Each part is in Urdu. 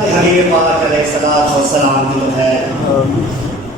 حبیب پاک علیہ الصلوۃ والسلام کی تو ہے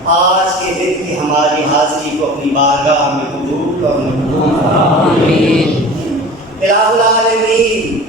آج کے دن کی ہماری حاضری کو اپنی بارگاہ میں قبول اور مقبول آمین۔ الہ العالمین،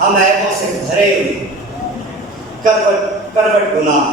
ہم عیبوں سے بھرے ہوئے کروٹ گناہ،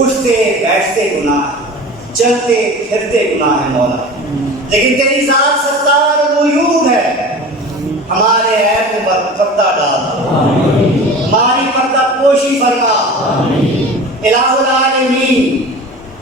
اٹھتے بیٹھتے گناہ، چلتے پھرتے گناہ ہے مولا، لیکن تیری ذات ستار العیوب ہے، ہمارے عیب پر پردہ ڈال، ہماری پردہ پوشی فرما۔ الہ العالمین،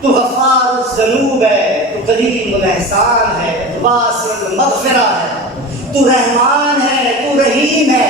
تو غفار الذنوب ہے، تو قدیم الاحسان ہے، تو واسع المغفرہ ہے، تو رحمان ہے، تو رحیم ہے،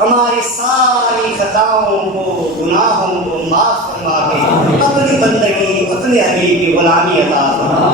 ہماری ساری خطاؤں کو گناہوں کو معاف فرما کے اپنی بندگی اپنے حبیب کی غلامی عطا فرما۔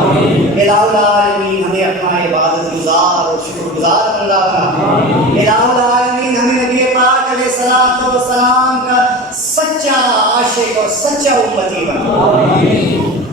الہ العالمین، ہمیں اپنا عبادت گزار اور شکر گزار بندہ بنا۔ الہ العالمین، ہمیں نبی پاک علیہ الصلوۃ والسلام کا سچا عاشق اور سچا امتی بنا۔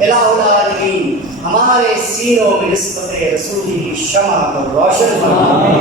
الہ العالمین، ہمارے سینوں میں نسبت رسول کی شمع کو روشن فرما۔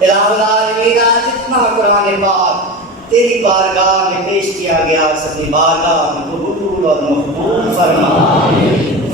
الہ العالمین، آج اتنا قرآن پاک تیری بارگاہ میں پیش کیا گیا، اپنی بارگاہ میں قبول اور مقبول فرما۔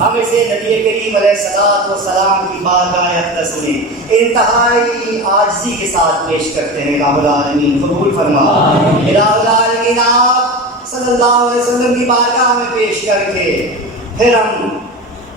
ہم اسے نبی کریم علیہ الصلوۃ والسلام کی بارگاہ اقدس میں انتہائی عاجزی کے ساتھ پیش کرتے ہیں۔ الہ العالمین قبول فرما۔ الہ العالمین، آپ صلی اللہ علیہ وسلم کی بارگاہ میں پیش کر کے پھر ہم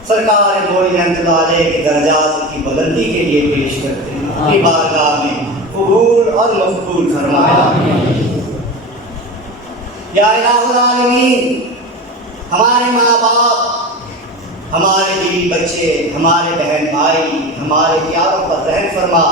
سرکار مولی رحمۃ اللہ علیہ کے درجات کی بلندی کے لیے پیش کرتے ہیں، کی بارگاہ میں قبول اور مقبول فرمایا۔ یا الہ العالمین، ہمارے ماں باپ، ہمارے بیوی بچے، ہمارے بہن بھائی، ہمارے پیاروں پر رحم فرما،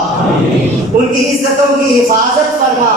ان کی عزتوں کی حفاظت فرما۔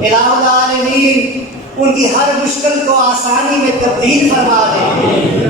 الہ العالمین، ان کی ہر مشکل کو آسانی میں تبدیل فرما دے۔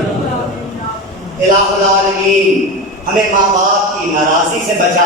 الہ العالمین، ہمیں ماں باپ کی ناراضی سے بچا۔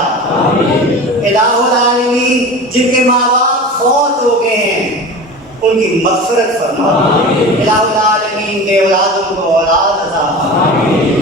الہ العالمین، جن کے ماں باپ فوت ہو گئے ہیں ان کی مغفرت فرما۔ الہ العالمین، بے اولادوں کو اولاد عطا فرما۔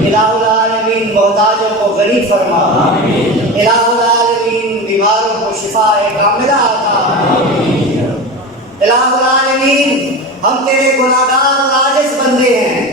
الہ العالمین، محتاجوں کو غنی فرما۔ الہ العالمین، بیماروں کو شفاء کاملہ عطا فرما۔ الہ العالمین، ہم تیرے گناہگار اور عاجز بندے ہیں،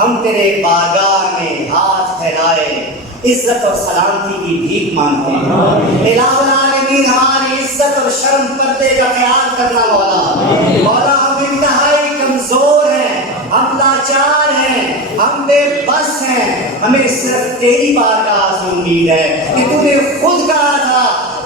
ہم تیرے بارگاہ میں ہاتھ پھیلائے عزت اور سلامتی کی بھیک مانگتے ہیں۔ الہ العالمین، ہماری عزت اور شرم پردے کا خیال کرنا مولا، ہم انتہائی کمزور ہیں، ہم لاچار ہیں، ہم بے بس ہیں، ہمیں صرف تیری بارگاہ سے امید ہے کہ تو نے خود کہا تھا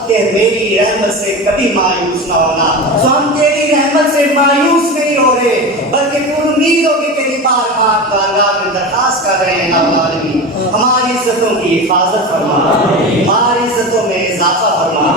کہ میری رحمت سے کبھی مایوس نہ ہونا، تو ہم تیری رحمت سے مایوس نہیں ہو رہے بلکہ پر امید ہو کہ تیری بارگاہ میں درخواست کر رہے ہیں۔ العالمین، ہماری عزتوں کی حفاظت فرما، ہماری عزتوں میں اضافہ فرما۔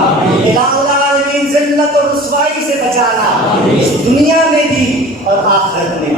الہ العالمین، ذلت اور رسوائی سے بچانا، اس دنیا میں بھی اور آخرت میں بھی۔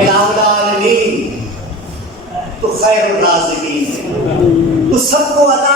الہ العالمین، تو خیر الرازقین ہے، تو سب کو عطا